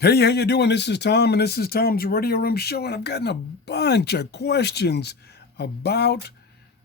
Hey, how you doing? This is Tom, and this is Tom's Radio Room Show, and I've gotten a bunch of questions about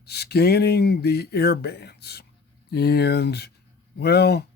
scanning the air bands. And, well,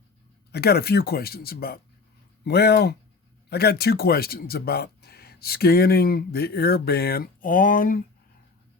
I got a few questions about, well, I got two questions about scanning the air band on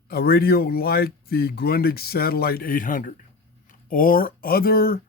a radio like the Grundig Satellite 800 or other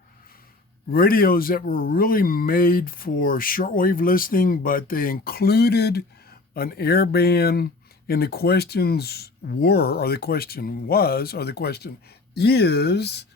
radios that were really made for shortwave listening, but they included an airband. And the questions were, or the question was, or the question is,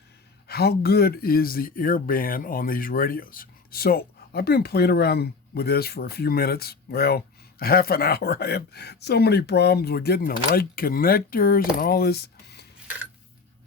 how good is the airband on these radios? So I've been playing around with this for a few minutes. Well, a half an hour. I have so many problems with getting the right connectors and all this.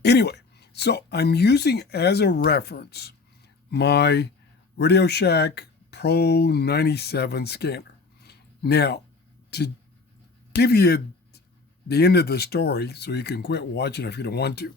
Anyway, so I'm using as a reference my Radio Shack Pro 97 scanner. Now, to give you the end of the story so you can quit watching if you don't want to,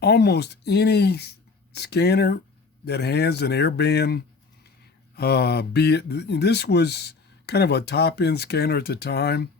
almost any scanner that has an airband, be it, this was kind of a top end scanner at the time,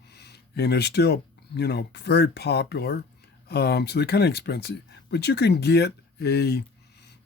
and they're still, very popular. So they're kind of expensive, but you can get a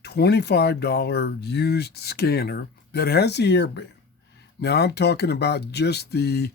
$25 used scanner that has the airband. Now I'm talking about just the,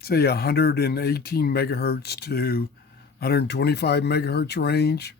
say, 118 megahertz to 125 megahertz range.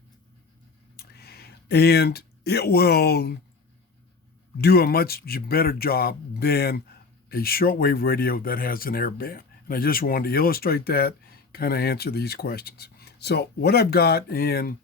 And it will do a much better job than a shortwave radio that has an airband. And I just wanted to illustrate that, kind of answer these questions. So what I've got, and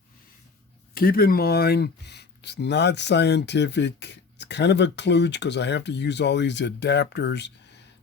keep in mind, it's not scientific. It's kind of a kludge because I have to use all these adapters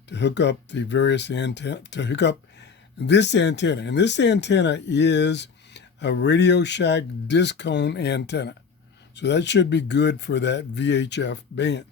to hook up the various antenna, to hook up this antenna. And this antenna is a Radio Shack disc cone antenna. So that should be good for that VHF band.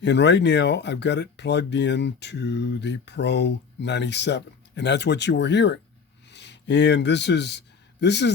And right now I've got it plugged into the Pro 97. And that's what you were hearing. And this is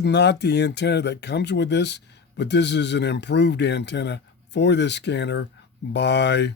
not the antenna that comes with this, but this is an improved antenna for this scanner by,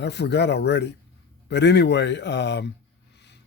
I forgot already. But anyway,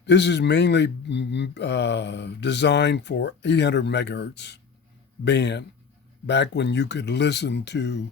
this is mainly designed for 800 megahertz band, back when you could listen to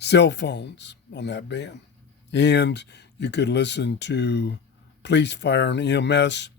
cell phones on that band. And you could listen to police, fire, and EMS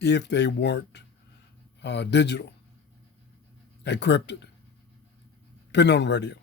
if they weren't digital, encrypted, depending on radio.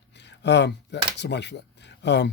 So much for that.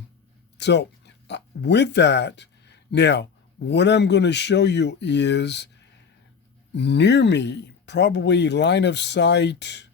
With that, now what I'm going to show you is near me, probably line of sight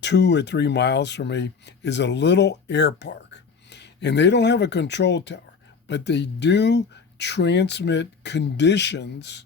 2 or 3 miles from me, is a little air park. And they don't have a control tower, but they do transmit conditions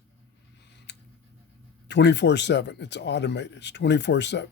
24/7. It's automated. It's 24/7.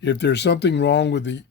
If there's something wrong with the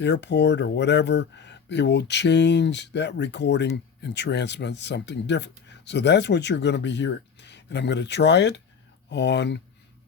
airport or whatever, they will change that recording and transmit something different. So that's what you're going to be hearing. And I'm going to try it on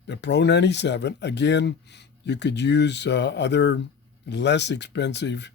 the Pro 97. Again, you could use other less expensive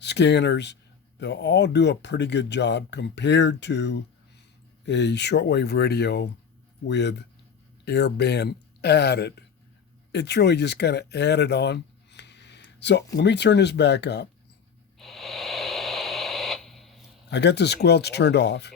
scanners. They'll all do a pretty good job compared to a shortwave radio with airband added. It's really just kind of added on. So let me turn this back up. I got the squelch turned off.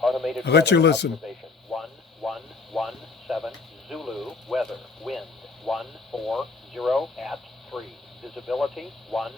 I'll let you listen. 1117 Zulu, weather, wind 140 at 3. Visibility 10,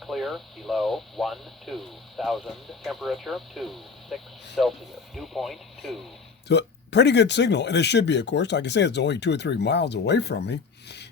clear below 12,000. Temperature 26 Celsius. Dew point 2. So pretty good signal, and it should be, of course. Like I say, it's only 2 or 3 miles away from me.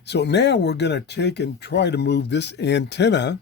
So now we're going to take and try to move this antenna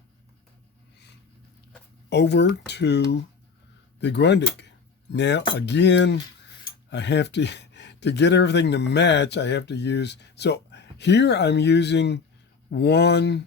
over to the Grundig. Now, again, I have to get everything to match, I have to use, so here I'm using one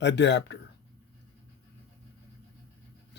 adapter.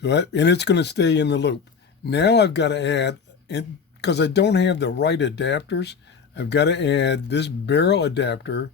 And it's going to stay in the loop. Now I've got to add, and because I don't have the right adapters, I've got to add this barrel adapter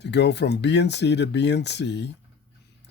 to go from B and C to B and C.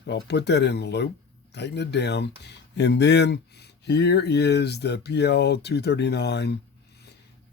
So I'll put that in the loop. tighten it down. And then here is the PL239.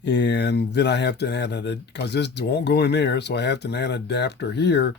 And then I have to add it, because this won't go in there, so I have to add an adapter here,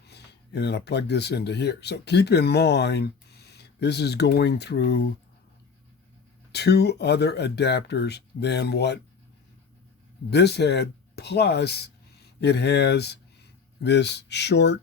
and then I plug this into here. So keep in mind, this is going through 2 other adapters than what this had, plus it has this short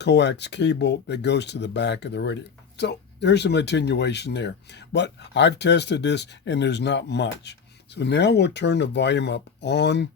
coax cable that goes to the back of the radio. So there's some attenuation there. But I've tested this, and there's not much. So now we'll turn the volume up on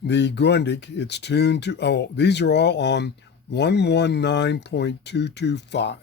the Grundig. It's tuned to, oh, these are all on 119.225,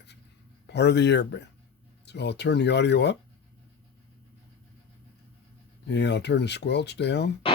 part of the airband. So I'll turn the audio up. And I'll turn the squelch down. So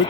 it,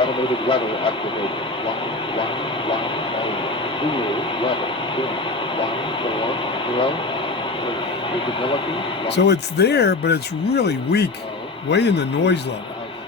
automated weather observation 111 weather 140. So it's there, but it's really weak, way in the noise level.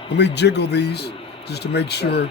Let me jiggle these just to make sure.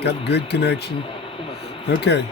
Got good connection. Okay.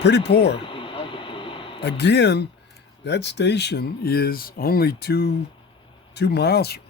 Pretty poor. Again, that station is only two miles from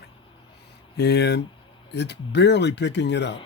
me, and it's barely picking it up.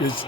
It's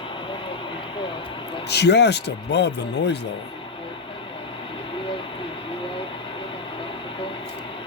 just above the noise level.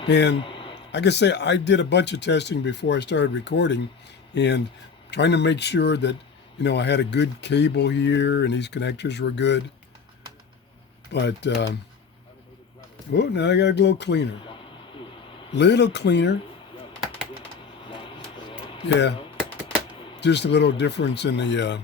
And like I say, I did a bunch of testing before I started recording, and trying to make sure that, I had a good cable here and these connectors were good. But, oh, now I got a little cleaner. Little cleaner. Yeah, just a little difference in the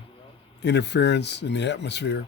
interference in the atmosphere.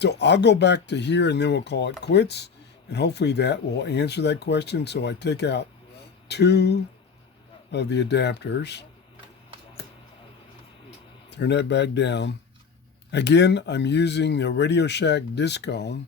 So I'll go back to here, and then we'll call it quits, and hopefully that will answer that question. So I take out 2 of the adapters, turn that back down. Again, I'm using the Radio Shack Discom.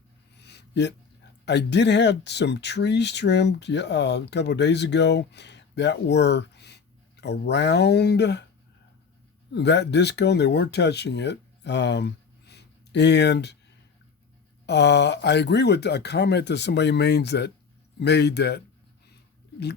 I did have some trees trimmed a couple of days ago that were around that discone. They weren't touching it. And I agree with a comment that somebody made that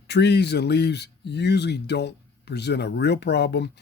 trees and leaves usually don't present a real problem.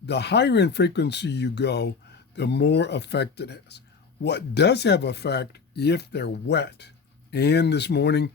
The higher in frequency you go, the more effect it has. What does have effect if they're wet, and this morning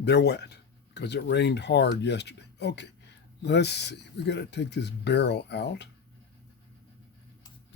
they're wet because it rained hard yesterday. Okay, let's see. We got to take this barrel out.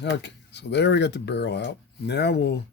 Okay, so there we got the barrel out. Now we'll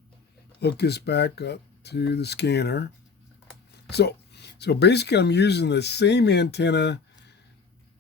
hook this back up to the scanner. So basically I'm using the same antenna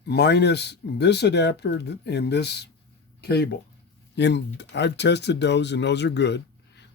minus this adapter and this cable. And I've tested those, and those are good.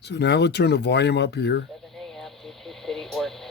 So now we'll turn the volume up here. 7 a.m. due to city ordinance.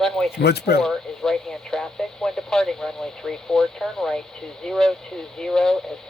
Runway Much better. 34 is right-hand traffic. When departing runway 34, turn right to 020 as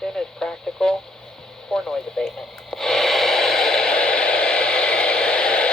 soon as practical for noise abatement.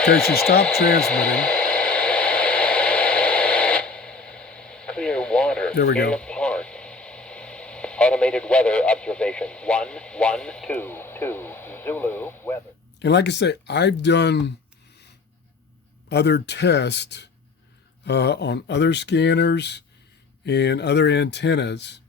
Okay, she stopped transmitting. Clear water. There we go. Park. Automated weather observation 1122 Zulu weather. And like I say, I've done other tests on other scanners and other antennas,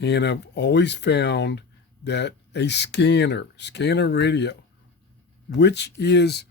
and I've always found that a scanner radio, which is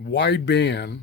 wideband,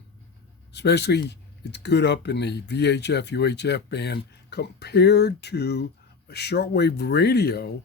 especially it's good up in the VHF, UHF band, compared to a shortwave radio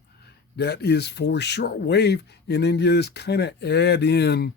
that is for shortwave, and then you just kind of add in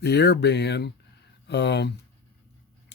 the airband.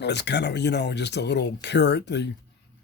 It's kind of, just a little carrot, and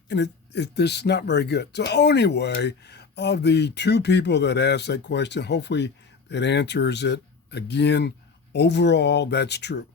it's just not very good. So anyway, of the 2 people that asked that question, hopefully that answers it. Again, overall, that's true.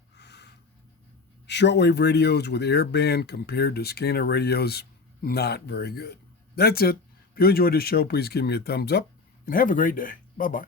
Shortwave radios with airband compared to scanner radios, not very good. That's it. If you enjoyed the show, please give me a thumbs up and have a great day. Bye-bye.